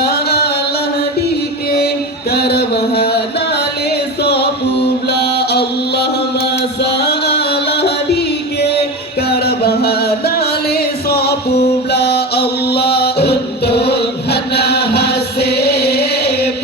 masalah dike karbahanale sopubla Allah masalah dike karbahanale sopubla Allah untuk hana hase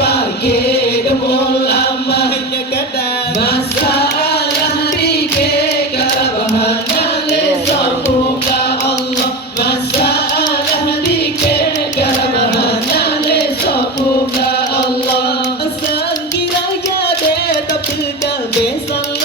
pagi demul amahnya kadang masalah dike karbahanale sopubla Allah masalah dike karbahanale sopubla Allah sangiraya de tapka besan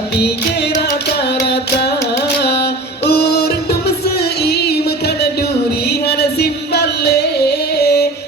Tapi rata-rata orang tu mesei makan duri hana simbale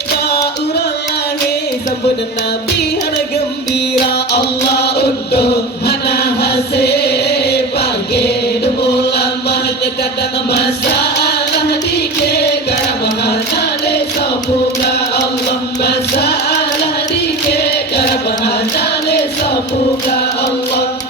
tak orang lain sambut Nabi hana gembira Allah untuk hana hasib pagi demul amalnya kadang masalah dike karabahana le sabuga Allah masalah dike karabahana le sabuga Allah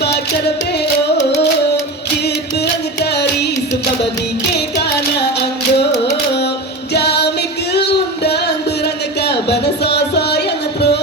Bakar beo Kita ngekari sebab dike kana anggo Jami keundang berang kabar sasa yang tro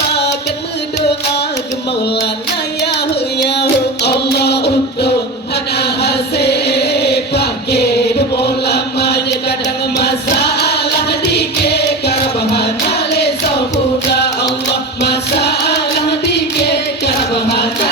Pakat berdoa ke Maulana Yahu Yahu Allah untuk hana hasib Pakai demul amalnya kadang masalah dike karabahana le sopuna Allah masalah dike karabahana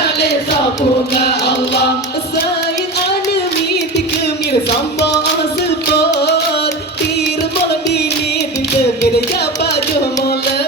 Punya Allah Sayin anemi tikemir samba support Tir mola dini tikemir japa jo mola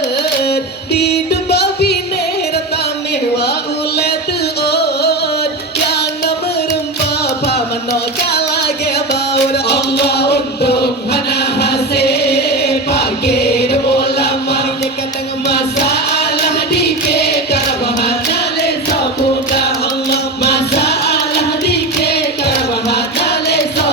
Di deba bine ratame wa ulet od Yang namerempa pamano kalage baur Allah untuk hana hasib pagi demul amalnya kadang masalah dike karabahana le sabuga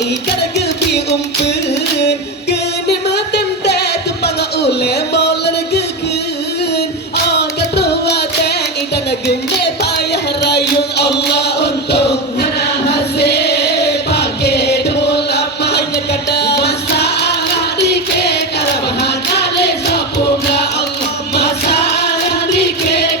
Ikan kepi umpun Kene matem tak kepanga ule mola gegeken Angkat ruwa tak ikan gene payah rayung Allah untuk hana hasib pagi demul amalnya kadang masalah dike karabahana le sabuga Allah masalah dike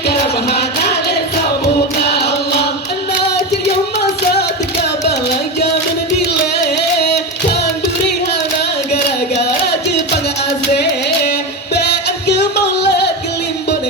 karabahana le sabuga Allah Najir yang masa terkabalang jaman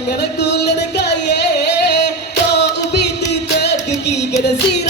Dengan kulit kaya Kau ubi tidak keki Gada sirah